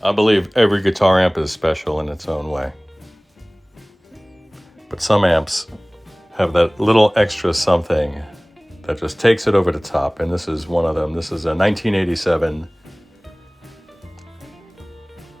I believe every guitar amp is special in its own way. But some amps have that little extra something that just takes it over the top, and this is one of them. This is a 1987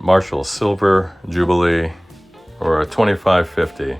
Marshall Silver Jubilee, or a 2550.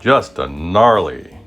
Just a gnarly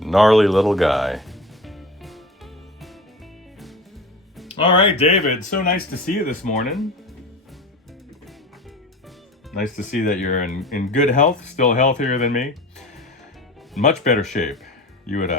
little guy. All right, David, so nice to see you this morning. Nice to see that you're in good health, still healthier than me. Much better shape. You would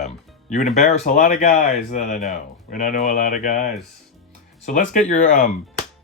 embarrass a lot of guys that I know, and I know a lot of guys. So let's get your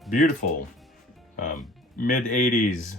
beautiful mid-80s,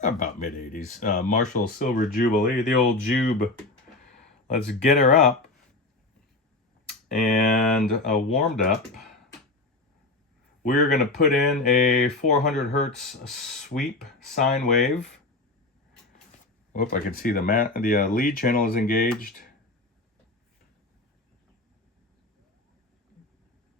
about mid-80s, Marshall Silver Jubilee, the old Jube. Let's get her up and warmed up. We're going to put in a 400 hertz sweep sine wave. Whoop, I can see the lead channel is engaged.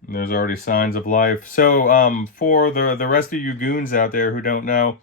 And there's already signs of life. So for the rest of you goons out there who don't know,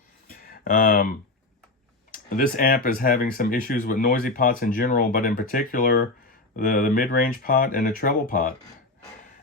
this amp is having some issues with noisy pots in general, but in particular the mid-range pot and the treble pot.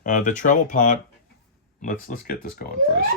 The treble pot, let's get this going first.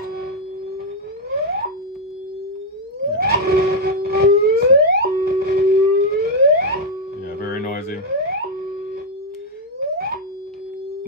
Yeah, very noisy.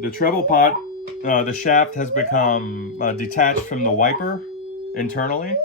The treble pot, the shaft has become detached from the wiper internally.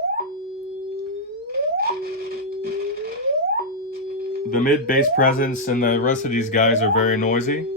The mid bass presence and the rest of these guys are very noisy.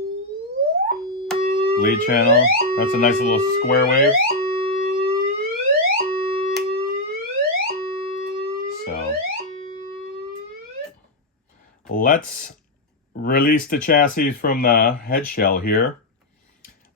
Lead channel, that's a nice little square wave. So let's release the chassis from the head shell here,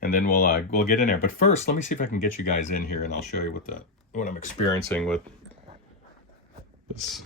and then we'll get in there. But first, let me see if I can get you guys in here, and I'll show you what I'm experiencing with this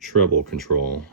treble control.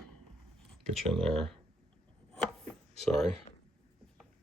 Get you in there. Sorry.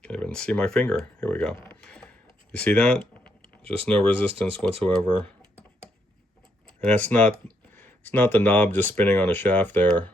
Can't even see my finger. Here we go. You see that? Just no resistance whatsoever. And it's not the knob just spinning on a shaft there.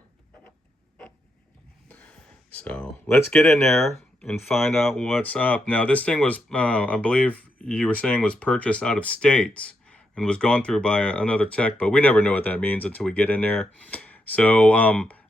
So let's get in there and find out what's up. Now this thing was, I believe you were saying, was purchased out of state and was gone through by another tech, but we never know what that means until we get in there. So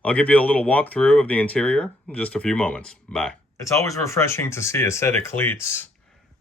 I'll give you a little walkthrough of the interior in just a few moments. Bye. It's always refreshing to see a set of cleats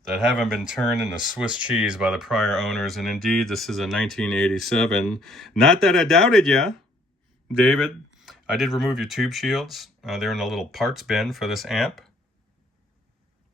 that haven't been turned into Swiss cheese by the prior owners. And indeed, this is a 1987. Not that I doubted you, David. I did remove your tube shields. They're in a little parts bin for this amp.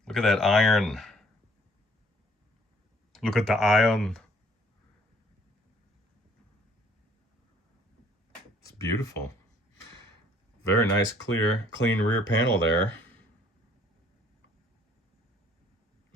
Look at that iron. Look at the iron. It's beautiful. Very nice, clean rear panel there.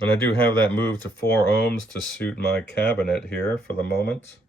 And I do have that moved to 4 ohms to suit my cabinet here for the moment.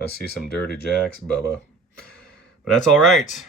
I see some dirty jacks, Bubba. But that's all right.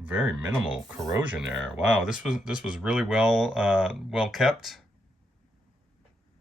Very minimal corrosion there. Wow, this was really well kept.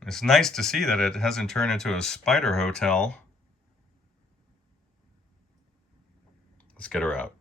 It's nice to see that it hasn't turned into a spider hotel. Let's get her out.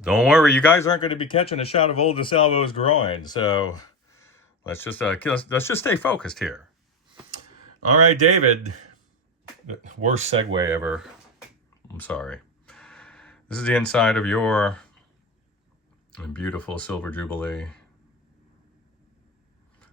Don't worry, you guys aren't going to be catching a shot of old DeSalvo's groin, so let's just stay focused here. All right, David. Worst segue ever. I'm sorry. This is the inside of your beautiful Silver Jubilee.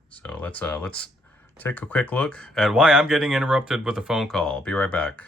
So let's take a quick look at why I'm getting interrupted with a phone call. Be right back.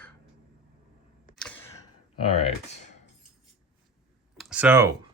All right. So,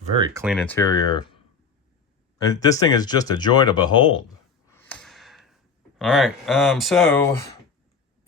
very clean interior. This thing is just a joy to behold. All right, so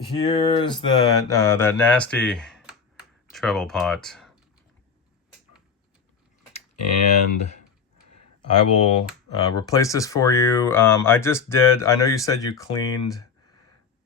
here's that nasty treble pot, and I will replace this for you. I know you said you cleaned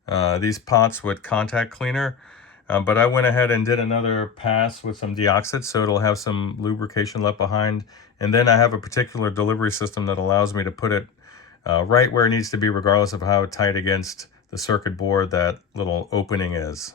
these pots with contact cleaner. But I went ahead and did another pass with some deoxit, so it'll have some lubrication left behind. And then I have a particular delivery system that allows me to put it right where it needs to be, regardless of how tight against the circuit board that little opening is.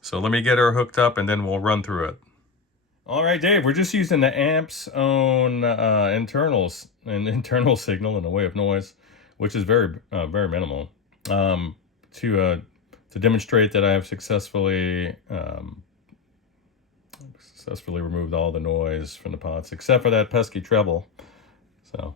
So let me get her hooked up and then we'll run through it. All right, Dave, we're just using the amp's own internal signal in the way of noise, which is very minimal, to demonstrate that I have successfully removed all the noise from the pots, except for that pesky treble. So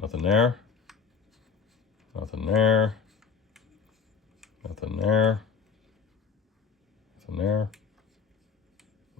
nothing there, nothing there, nothing there, nothing there,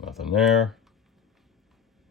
nothing there,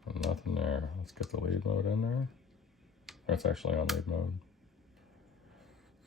and nothing there. Let's get the lead mode in there. That's actually on lead mode.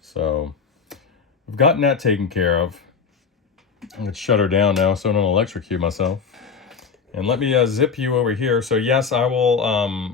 So I've gotten that taken care of. I'm gonna shut her down now so I don't electrocute myself. And let me zip you over here. So yes, I will.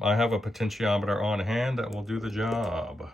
I have a potentiometer on hand that will do the job.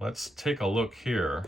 Let's take a look here.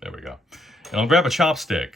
There we go. And I'll grab a chopstick.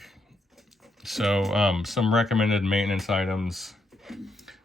So some recommended maintenance items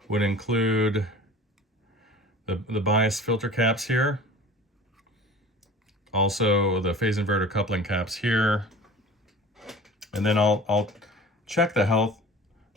would include the bias filter caps here. Also the phase inverter coupling caps here. And then I'll check the health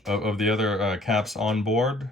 of the other caps on board.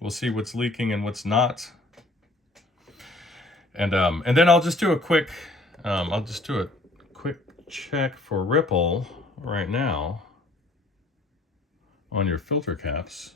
We'll see what's leaking and what's not. And then I'll just do a quick check for ripple right now on your filter caps.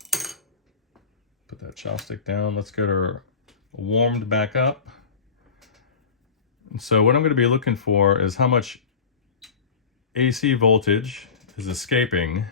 Put that chopstick down. Let's get her warmed back up. And so what I'm going to be looking for is how much AC voltage is escaping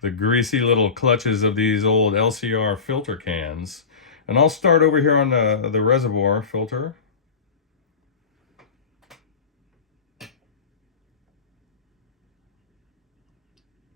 the greasy little clutches of these old LCR filter cans. And I'll start over here on the reservoir filter.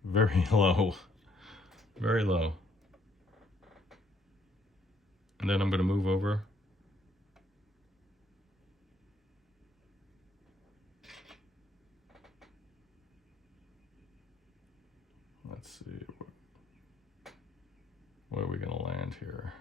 Very low, very low. And then I'm going to move over. Let's see, where are we going to land here?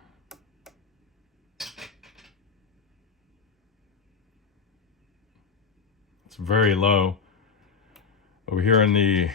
It's very low. Over here in the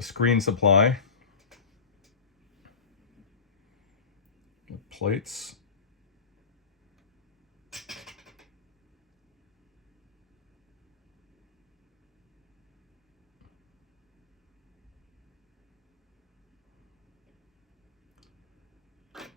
screen supply, the plates.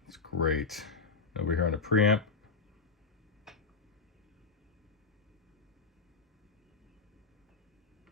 It's great. Over here on the preamp.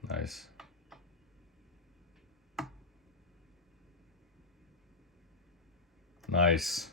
Nice. Nice.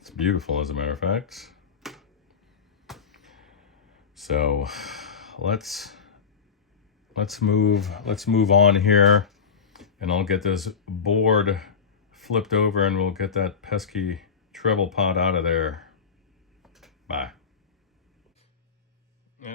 It's beautiful, as a matter of fact. So let's move on here, and I'll get this board flipped over and we'll get that pesky treble pot out of there. Bye.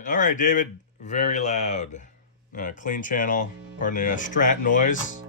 All right, David, very loud. Clean channel, pardon the strat noise.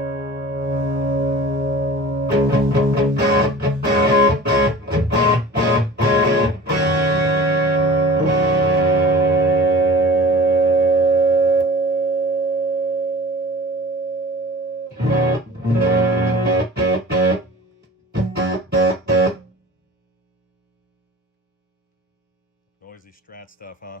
Noisy strat stuff, huh?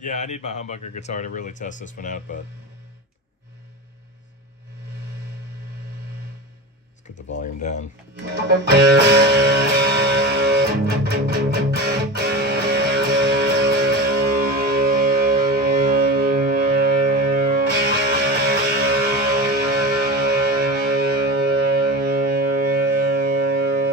Yeah, I need my humbucker guitar to really test this one out, but Get the volume down.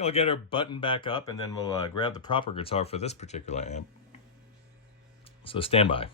I'll get her button back up and then we'll grab the proper guitar for this particular amp. So stand by.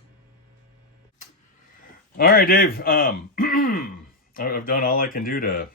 All right, Dave. I've done all I can do to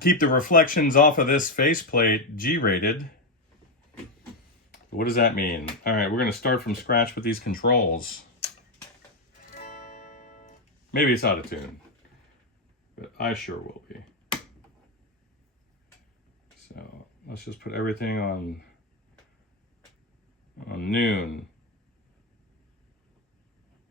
keep the reflections off of this faceplate G-rated. What does that mean? All right, we're going to start from scratch with these controls. Maybe it's out of tune, but I sure will be. So let's just put everything on noon.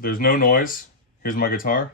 There's no noise. Here's my guitar.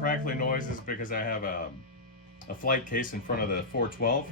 Crackly noise is because I have a flight case in front of the 412.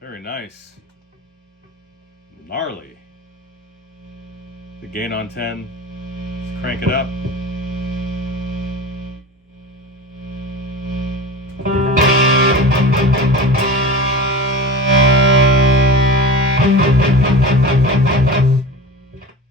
Very nice. Gnarly. The gain on 10. Let's crank it up.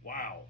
Wow.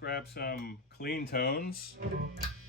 Grab some clean tones,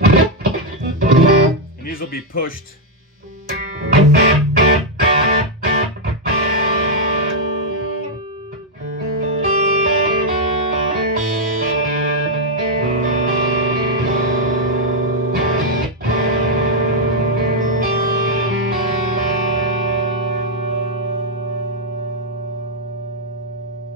and these will be pushed.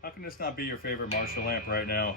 How can this not be your favorite Marshall amp right now?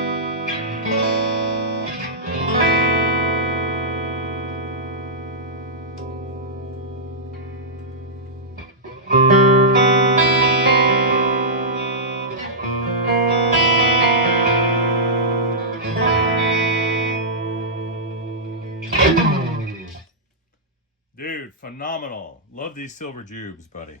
Dude, phenomenal. Love these silver jubes, buddy.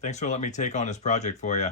Thanks for letting me take on this project for you.